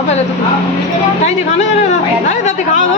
दिखाओ पहले तो, कहीं दिखाना जरा, अरे इधर दिखाओ दो,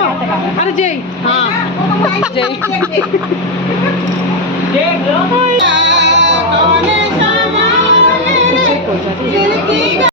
अरे जय, हाँ जय।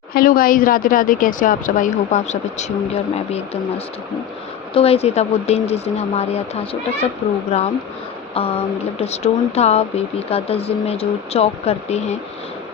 Hello guys, Radhe Radhe. कैसे हो आप सब? आई होप आप सब अच्छे होंगे और मैं भी एकदम मस्त हूँ। तो गाइज़ ये था वो दिन जिस दिन हमारे यहाँ था छोटा सा प्रोग्राम, मतलब रेस्टोरेंट था बेबी का। 10 दिन में जो चौक करते हैं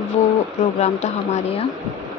वो प्रोग्राम था हमारे यहाँ।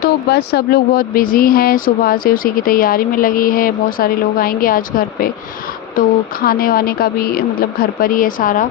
तो बस सब लोग बहुत बिज़ी हैं, सुबह से उसी की तैयारी में लगी है। बहुत सारे लोग आएंगे आज घर पे, तो खाने वाने का भी मतलब घर पर ही है सारा।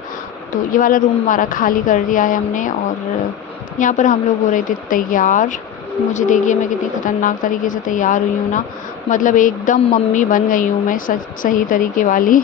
तो ये वाला रूम हमारा खाली कर दिया है हमने, और यहाँ पर हम लोग हो रहे थे तैयार। मुझे देखिए मैं कितनी ख़तरनाक तरीके से तैयार हुई हूँ ना, मतलब एकदम मम्मी बन गई हूँ मैं, सही तरीके वाली।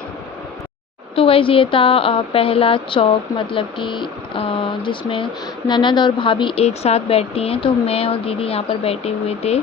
तो गाइस ये था पहला चौक, मतलब कि जिसमें ननद और भाभी एक साथ बैठती हैं। तो मैं और दीदी यहाँ पर बैठे हुए थे,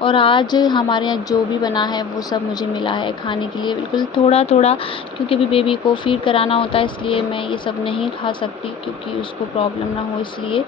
और आज हमारे यहाँ जो भी बना है वो सब मुझे मिला है खाने के लिए, बिल्कुल थोड़ा थोड़ा, क्योंकि अभी बेबी को फीड कराना होता है, इसलिए मैं ये सब नहीं खा सकती क्योंकि उसको प्रॉब्लम ना हो इसलिए।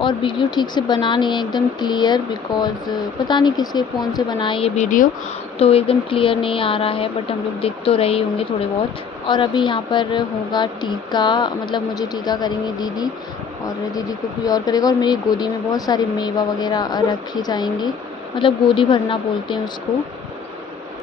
और वीडियो ठीक से बना नहीं है एकदम क्लियर, बिकॉज़ पता नहीं किसके फ़ोन से बना है ये वीडियो, तो एकदम क्लियर नहीं आ रहा है, बट हम लोग दिख तो रहे होंगे थोड़े बहुत। और अभी यहाँ पर होगा टीका, मतलब मुझे टीका करेंगे दीदी, और दीदी को कोई और करेगा। और मेरी गोदी में बहुत सारे मेवा वगैरह रखे जाएंगे, मतलब गोदी भरना बोलते हैं उसको।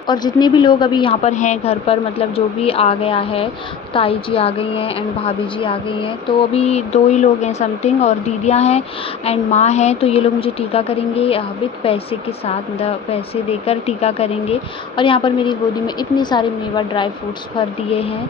और जितने भी लोग अभी यहाँ पर हैं घर पर, मतलब जो भी आ गया है, ताई जी आ गई हैं एंड भाभी जी आ गई हैं, तो अभी 2 ही लोग हैं समथिंग, और दीदियाँ हैं एंड माँ हैं। तो ये लोग मुझे टीका करेंगे विद पैसे के साथ, मतलब पैसे देकर टीका करेंगे। और यहाँ पर मेरी गोदी में इतने सारे मेवा ड्राई फ्रूट्स भर दिए हैं।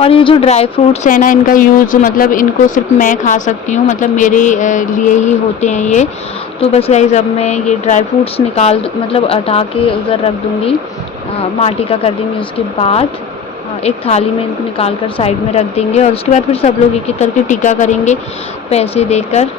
और ये जो ड्राई फ्रूट्स हैं ना, इनका यूज़ मतलब इनको सिर्फ मैं खा सकती हूँ, मतलब मेरे लिए ही होते हैं ये। तो बस गाइस अब मैं ये ड्राई फ्रूट्स मतलब हटा के उधर रख दूँगी, माटी का कर देंगे। उसके बाद एक थाली में इनको निकाल कर साइड में रख देंगे, और उसके बाद फिर सब लोग एक एक करके टीका करेंगे पैसे देकर।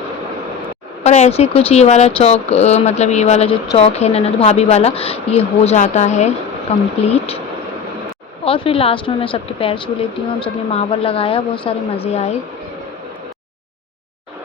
और ऐसे कुछ ये वाला चौक, मतलब ये वाला जो चौक है ननद भाभी वाला, ये हो जाता है कंप्लीट। और फिर लास्ट में मैं सबके पैर छू लेती हूँ। हम सबने महावर लगाया, बहुत सारे मज़े आए।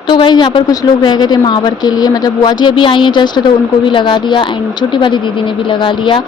तो गाइस यहाँ पर कुछ लोग रह गए थे महावर के लिए, मतलब बुआ जी अभी आई हैं जस्ट, तो उनको भी लगा दिया, एंड छोटी वाली दीदी ने भी लगा लिया,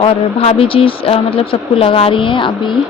और भाभी जी मतलब सबको लगा रही हैं अभी।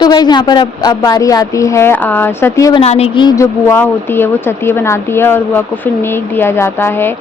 तो गाइस यहाँ पर अब बारी आती है सतिये बनाने की। जो बुआ होती है वो सतिये बनाती है, और बुआ को फिर नेक दिया जाता है।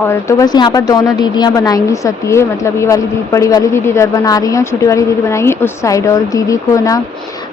और तो बस यहाँ पर दोनों दीदियाँ बनाएंगी सतिये, मतलब ये वाली दीदी, बड़ी वाली दीदी इधर बना रही हैं और छोटी वाली दीदी बनाएंगी उस साइड। और दीदी को ना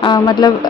मतलब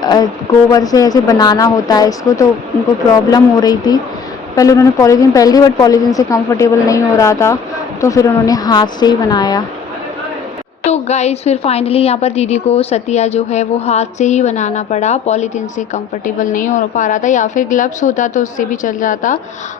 गोबर से ऐसे बनाना होता है इसको, तो उनको प्रॉब्लम हो रही थी। पहले उन्होंने पॉलीथीन पहन ली, बट पॉलीथीन से कंफर्टेबल नहीं हो रहा था, तो फिर उन्होंने हाथ से ही बनाया। तो गाइस फिर फाइनली यहाँ पर दीदी को सतिया जो है वो हाथ से ही बनाना पड़ा, पॉलीथीन से कंफर्टेबल नहीं हो पा रहा था, या फिर ग्लव्स होता तो उससे भी चल जाता,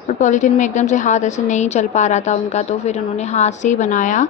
पर पॉलीथीन में एकदम से हाथ ऐसे नहीं चल पा रहा था उनका, तो फिर उन्होंने हाथ से ही बनाया।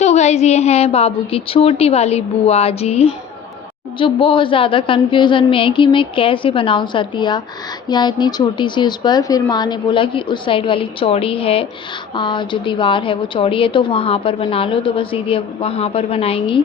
तो गाइस ये हैं बाबू की छोटी वाली बुआ जी, जो बहुत ज़्यादा कन्फ्यूज़न में है कि मैं कैसे बनाऊँ सतिया, यहाँ इतनी छोटी सी उस पर। फिर माँ ने बोला कि उस साइड वाली चौड़ी है, जो दीवार है वो चौड़ी है, तो वहाँ पर बना लो। तो बस दीदी अब वहाँ पर बनाएंगी,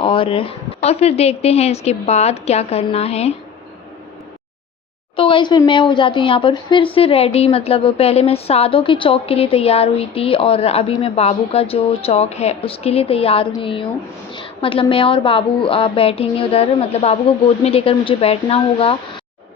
और फिर देखते हैं इसके बाद क्या करना है। तो गाइस फिर मैं हो जाती हूँ यहाँ पर फिर से रेडी, मतलब पहले मैं सादों के चौक के लिए तैयार हुई थी, और अभी मैं बाबू का जो चौक है उसके लिए तैयार हुई हूँ। मतलब मैं और बाबू बैठेंगे उधर, मतलब बाबू को गोद में लेकर मुझे बैठना होगा।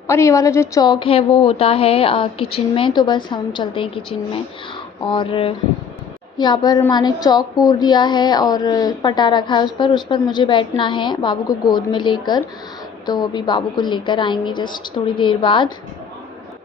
और ये वाला जो चौक है वो होता है किचन में, तो बस हम चलते हैं किचन में। और यहाँ पर मैंने चौक पूर दिया है और पटा रखा है उस पर मुझे बैठना है बाबू को गोद में लेकर। तो अभी बाबू को लेकर आएंगे जस्ट थोड़ी देर बाद,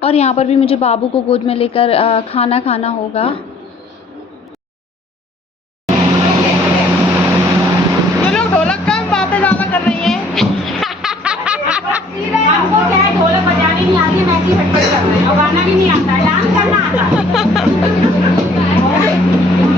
और यहाँ पर भी मुझे बाबू को गोद में लेकर खाना खाना होगा। ये लोग ढोलक का बातें ज़्यादा कर रही हैं। हमको क्या है, ढोलक बजानी नहीं आती, मैसी भट्टी कर रहे हैं, और गाना भी नहीं आता, डांस करना आता।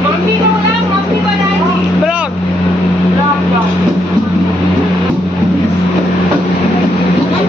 मम्मी को बोला, मम्मी बनाएगी ब्लॉग।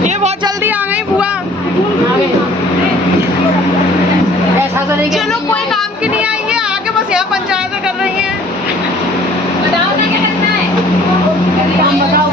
ये बहुत जल्दी आ गई बुआ। ऐसा तो नहीं, चलो कोई काम की नहीं आई है, आके बस यहाँ पंचायत कर रही हैं। बताओ ना क्या करना है, काम बताओ।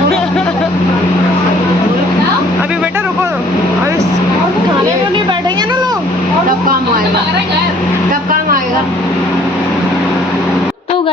अभी बेटा रुको, अभी खाने को नहीं बैठेंगे ना लोग, तब काम आएगा, तब काम आएगा।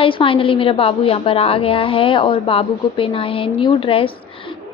गाइस फाइनली मेरा बाबू यहाँ पर आ गया है और बाबू को पहनाए हैं न्यू ड्रेस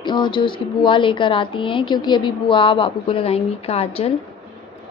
जो उसकी बुआ लेकर आती हैं, क्योंकि अभी बुआ बाबू को लगाएंगी काजल।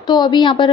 तो अभी यहाँ पर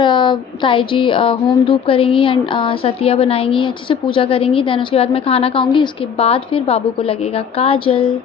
ताई जी होम धूप करेंगी एंड सतिया बनाएंगी, अच्छे से पूजा करेंगी। देन उसके बाद मैं खाना खाऊंगी, उसके बाद फिर बाबू को लगेगा काजल।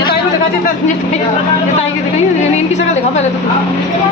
ताई को दिखा, ताई की दिखाई, इनकी शक्ल दिखाओ पहले तो।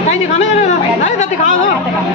ताई दिखाना जरा, अरे दिखाओ दो।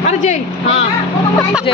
अरे जय, हाँ जय,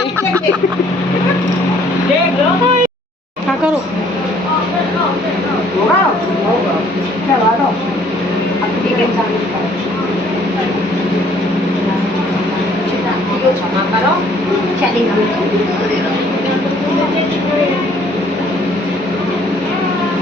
हाँ करो।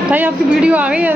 ताई आपकी वीडियो आ गई है।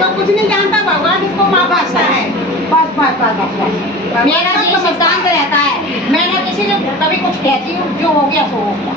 तो कुछ नहीं जानता भगवान इसको माँ बासा है। बस बस बस बस बस मेरा जी सिद्धांत रहता है, मैं ना किसी से कभी कुछ कहती हूँ, जो हो गया सो हो गया।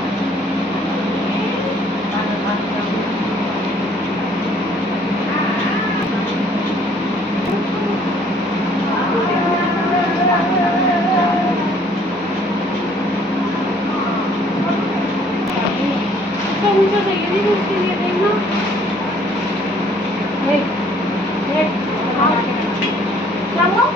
मुझे चाहिए नहीं उसके लिए देखना।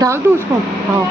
डाल दूँ उसको, हाँ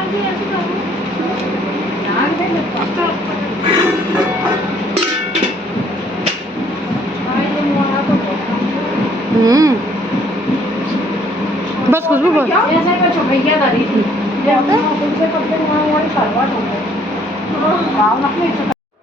बस खुशबू बस।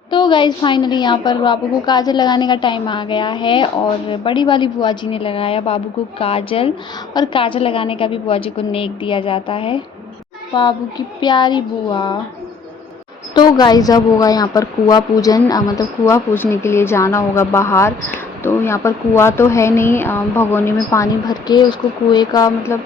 तो गाइज फाइनली यहाँ पर बाबू को काजल लगाने का टाइम आ गया है और बड़ी वाली बुआ जी ने लगाया बाबू को काजल, और काजल लगाने का भी बुआ जी को नेक दिया जाता है। बाबू की प्यारी बुआ। तो गाइज अब होगा यहाँ पर कुआं पूजन, मतलब कुआं पूजने के लिए जाना होगा बाहर। तो यहाँ पर कुआं तो है नहीं, भगोनी में पानी भर के उसको कुएं का मतलब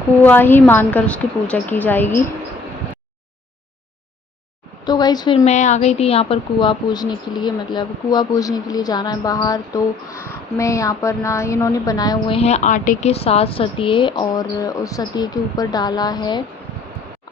कुआं ही मानकर उसकी पूजा की जाएगी। तो गाइज़ फिर मैं आ गई थी यहाँ पर कुआं पूजने के लिए, मतलब कुआं पूजने के लिए जाना है बाहर। तो मैं यहाँ पर ना, इन्होंने बनाए हुए हैं आटे के 7 सतिये, और उस सतिये के ऊपर डाला है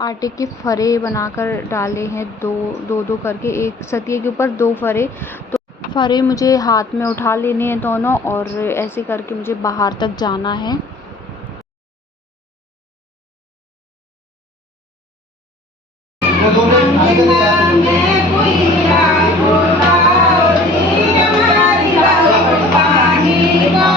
आटे के फरे बनाकर डाले हैं, दो करके, एक सतिये के ऊपर 2 फरे। तो फरे मुझे हाथ में उठा लेने हैं दोनों, और ऐसे करके मुझे बाहर तक जाना है।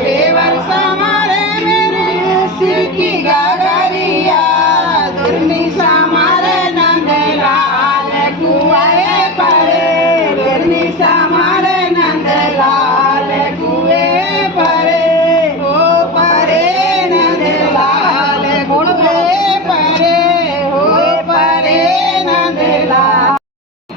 देवर समारे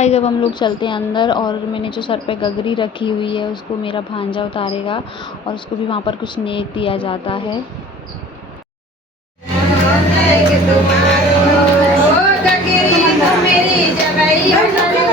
गाइस अब हम लोग चलते हैं अंदर, और मैंने जो सर पे गगरी रखी हुई है उसको मेरा भांजा उतारेगा और उसको भी वहाँ पर कुछ नेक दिया जाता है। मेरी जगह